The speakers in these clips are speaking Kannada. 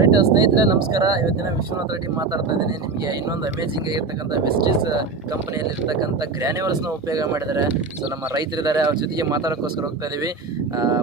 ರೈಟ್ ಸ್ನೇಹಿತರೆ ನಮಸ್ಕಾರ. ಇವತ್ತಿನ ವಿಶ್ವನಾಥ್ ರೆಡ್ಡಿ ಮಾತಾಡ್ತಾ ಇದ್ದೀನಿ. ನಿಮಗೆ ಇನ್ನೊಂದು ಅಮೇಜಿಂಗ್ ಆಗಿರ್ತಕ್ಕಂಥ ವೆಸ್ಟೀಸ್ ಕಂಪನಿಯಲ್ಲಿ ಇರ್ತಕ್ಕಂಥ ಗ್ರ್ಯಾನ್ಯುವಲ್ಸ್ನ ಉಪಯೋಗ ಮಾಡಿದ್ದಾರೆ. ಸೊ ನಮ್ಮ ರೈತರಿದ್ದಾರೆ, ಅವ್ರ ಜೊತೆಗೆ ಮಾತಾಡೋಕ್ಕೋಸ್ಕರ ಹೋಗ್ತಾ ಇದ್ದೀವಿ.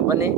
ಬನ್ನಿ.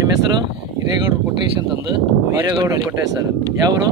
ನಿಮ್ಮ ಹೆಸರು? ಹಿರೇಗೌಡರು ಕೊಟ್ರೇಶ್ ಅಂತಂದು. ಹಿರೇಗೌಡರು ಕೊಟ್ರೇಶ್ ಸರ್. ಯಾವರು?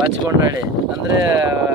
ಬಾಚಿಕೊಂಡಹಳ್ಳಿ ಅಂದರೆ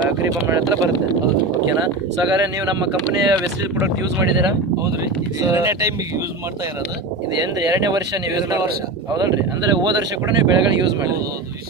ಅಗ್ರಿಬೊಮ್ಮನಹಳ್ಳಿ ಹತ್ರ ಬರುತ್ತೆ. ಹೌದು. ಓಕೆನಾ? ಸೊ ಹಾಗಾದ್ರೆ ನೀವು ನಮ್ಮ ಕಂಪನಿಯ ವೆಸ್ಟೀಸ್ ಪ್ರಾಡಕ್ಟ್ ಯೂಸ್ ಮಾಡಿದ್ದೀರಾ? ಹೌದ್ರಿ. ಎರಡನೇ ಟೈಮ್ ಯೂಸ್ ಮಾಡ್ತಾ ಇರೋದು. ಇದು ಎರಡನೇ ವರ್ಷ ನೀವು ಯೂಸ್ ವರ್ಷ ಹೌದಲ್ರಿ? ಅಂದರೆ ಹೋದ ವರ್ಷ ಕೂಡ ನೀವು ಬೆಳೆಗಳು ಯೂಸ್ ಮಾಡಿದ್ರಿ.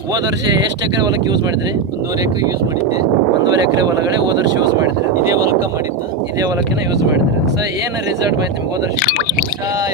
ಹೋದ ವರ್ಷ ಎಷ್ಟು ಎಕರೆ ಹೊಲಕ್ಕೆ ಯೂಸ್ ಮಾಡಿದ್ರಿ? 1.5 ಎಕರೆ ಯೂಸ್ ಮಾಡಿದ್ದೆ. 1.5 ಎಕರೆ ಹೊಲಗಳೇ ಹೋದ ವರ್ಷ ಯೂಸ್ ಮಾಡಿದ್ರಿ. ಇದೇ ಹೊಲಕ್ಕೆ ಮಾಡಿದ್ದು. ಇದೇ ಹೊಲಕ್ಕಿನ ಯೂಸ್ ಮಾಡಿದ್ರಿ. ಸೊ ಏನು ರಿಸಲ್ಟ್ ಬಂತು ನಿಮ್ಗೆ ಹೋದ ವರ್ಷ?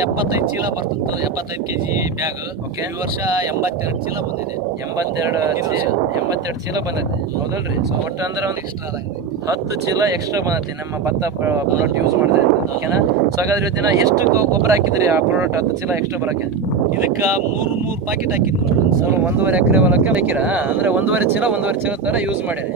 75 ಚೀಲ ಬರ್ತಿತ್ತು, 75 kg ಬ್ಯಾಗ್. ಓಕೆ. ಈ ವರ್ಷ 82 ಚೀಲ ಬಂದಿದೆ. 82 ಚೀಲ ಬಂದೈತಿ ಹೌದಲ್ರಿ? ಸೊ ಒಟ್ಟು ಅಂದ್ರೆ ಒಂದು ಎಕ್ಸ್ಟ್ರಾ ಆದಂಗೆ 10 ಚೀಲ ಎಕ್ಸ್ಟ್ರಾ ಬಂದೈತಿ ನಮ್ಮ ಭತ್ತ ಪ್ರಾಡಕ್ಟ್ ಯೂಸ್ ಮಾಡಿದ್ರೆ. ಓಕೆನಾ? ಸೊ ಹಾಗಾದ್ರೆ ದಿನ ಎಷ್ಟು ಗೊಬ್ಬರ ಹಾಕಿದ್ರಿ ಆ ಪ್ರಾಡಕ್ಟ್ 10 ಚೀಲ ಎಕ್ಸ್ಟ್ರಾ ಬರೋಕ್ಕೆ? ಇದಕ್ಕೆ 3 ಪ್ಯಾಕೆಟ್ ಹಾಕಿದ್ದು ನೋಡ್ರಿ. 1.5 ಎಕರೆ ಹೊಲಕ್ಕೆ ಹಾಕಿರಾ? ಅಂದ್ರೆ 1.5 ಚೀಲ ತರ ಯೂಸ್ ಮಾಡಿರಿ.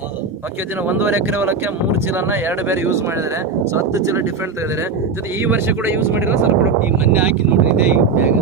ಓಕೆ. ದಿನ 1.5 ಎಕರೆ ಹೊಲಕ್ಕೆ 3 ಚೀಲನ 2 ಬೇರೆ ಯೂಸ್ ಮಾಡಿದರೆ. ಸೊ 10 ಚೀಲ ಡಿಫ್ರೆಂಟ್ ತೆಗೆದಿದ್ದಾರೆ. ಜೊತೆ ಈ ವರ್ಷ ಕೂಡ ಯೂಸ್ ಮಾಡಿರೋ ಸರ್ ಪ್ರಾಡಕ್ಟ್? ಈ ಮೊನ್ನೆ ಹಾಕಿ ನೋಡ್ರಿ, ಇದೇ ಬ್ಯಾಗ್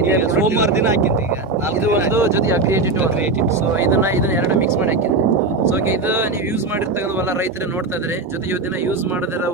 ಇದೇ ಸೋಮವಾರ ದಿನ ಹಾಕಿದ್ರಿ. ಈಗ ಇದು ಒಂದು ಜೊತೆ ಕ್ರಿಯೇಟಿವ್. ಸೊ ಇದನ್ನ ಎರಡು ಮಿಕ್ಸ್ ಮಾಡಿ ಹಾಕಿದ್ರಿ. ಸೊ ಓಕೆ, ಇದು ನೀವು ಯೂಸ್ ಮಾಡಿರ್ತಕ್ಕಂಥ ಹೊಲ ರೈತರು ನೋಡ್ತಾ ಇದ್ರಿ. ಜೊತೆ ಇವತ್ತಿನ ಯೂಸ್ ಮಾಡದಿರೋ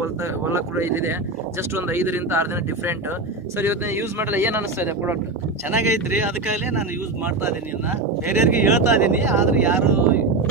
ಹೊಲ ಕೂಡ ಇಲ್ಲಿದೆ. ಜಸ್ಟ್ ಒಂದು 5 ರಿಂದ 6 ದಿನ ಡಿಫ್ರೆಂಟ್. ಸರ್ ಇವತ್ತಿನ ಯೂಸ್ ಮಾಡಿದ್ರೆ ಏನು ಅನಿಸ್ತಾ ಇದೆ ಪ್ರಾಡಕ್ಟ್? ಚೆನ್ನಾಗೈತ್ರಿ. ಅದಕ್ಕಾಗಲೇ ನಾನು ಯೂಸ್ ಮಾಡ್ತಾ ಇದ್ದೀನಿ. ಇನ್ನ ಬೇರೆಯವ್ರಿಗೆ ಹೇಳ್ತಾ ಇದ್ದೀನಿ, ಆದ್ರೆ ಯಾರು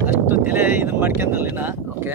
ಅಷ್ಟು ತಲೆ ಇದನ್ನ ಮಾಡ್ಕೊಂಡಲ್ಲಿನ. ಓಕೆ,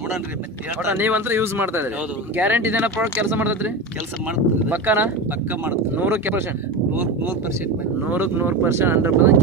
ನೋಡನ್ರಿ ಮತ್ತೆ ನೀವಂತೂ ಯೂಸ್ ಮಾಡ್ತಾ ಇದ್ರಿ. ಹೌದು. ಗ್ಯಾರಂಟಿ ಇದೇನ ಪ್ರಾಡಕ್ಟ್ ಕೆಲಸ ಮಾಡ್ತೈತ್ರಿ? ಕೆಲಸ ಮಾಡ್ತದೆ. ಪಕ್ಕನಾ? ಪಕ್ಕ ಮಾಡ್ತದೆ. 100% 100%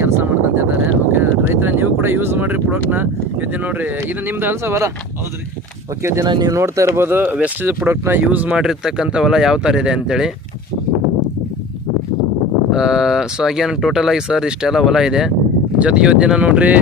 ಕೆಲಸ ಮಾಡ್ತಂತ ಇದ್ದಾರೆ. ಓಕೆ ರೈತರ, ನೀವು ಕೂಡ ಯೂಸ್ ಮಾಡ್ರಿ ಪ್ರಾಡಕ್ಟ್ನ. ಇದು ನೋಡ್ರಿ, ಇದು ನಿಮ್ದು ಅಲ್ಸ ಹೊಲ? ಹೌದ್ರಿ. ಓಕೆ, ದಿನ ನೀವು ನೋಡ್ತಾ ಇರ್ಬೋದು ವೆಸ್ಟೀಸ್ ಪ್ರಾಡಕ್ಟ್ನ ಯೂಸ್ ಮಾಡಿರ್ತಕ್ಕಂಥ ಹೊಲ ಯಾವ ಥರ ಇದೆ ಅಂತೇಳಿ. ಸೊ ಅಗೇನ್ ಟೋಟಲ್ ಆಗಿ ಸರ್ ಇಷ್ಟೆಲ್ಲ ಹೊಲ ಇದೆ. ಜೊತೆಗೆ ಇವತ್ತು ದಿನ ನೋಡ್ರಿ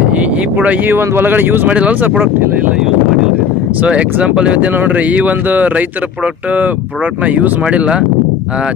ಈ ಒಂದು ಹೊಲಗಳು ಯೂಸ್ ಮಾಡಿಲ್ಲ ಸರ್ ಪ್ರಾಡಕ್ಟ್? ಇಲ್ಲ ಯೂಸ್ ಮಾಡಿಲ್ರಿ. ಸೊ ಎಕ್ಸಾಂಪಲ್ ಇವತ್ತು ದಿನ ನೋಡ್ರಿ, ಈ ಒಂದು ರೈತರ ಪ್ರಾಡಕ್ಟ್ನ ಯೂಸ್ ಮಾಡಿಲ್ಲ.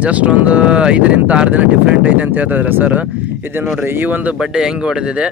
ಜಸ್ಟ್ ಒಂದು 5 ರಿಂದ 6 ದಿನ ಡಿಫ್ರೆಂಟ್ ಐತೆ ಅಂತ ಹೇಳ್ತಾ ಇದ್ದಾರೆ ಸರ್. ಇದು ನೋಡ್ರಿ, ಈ ಒಂದು ಬಡ್ಡೆ ಹೆಂಗೆ ಹೊಡೆದಿದೆ.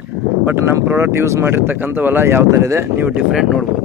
ಬಟ್ ನಮ್ಮ ಪ್ರಾಡಕ್ಟ್ ಯೂಸ್ ಮಾಡಿರ್ತಕ್ಕಂಥ ಹೊಲ ಯಾವ ಥರ ಇದೆ ನೀವು ಡಿಫ್ರೆಂಟ್ ನೋಡ್ಬೋದು.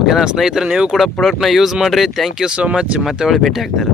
ಓಕೆನಾ ಸ್ನೇಹಿತರೆ, ನೀವು ಕೂಡ ಪ್ರಾಡಕ್ಟ್ನ ಯೂಸ್ ಮಾಡಿರಿ. Thank you so much. ಮತ್ತೆ ಒಳ್ಳೆ ಭೇಟಿ ಆಗ್ತಾರೆ.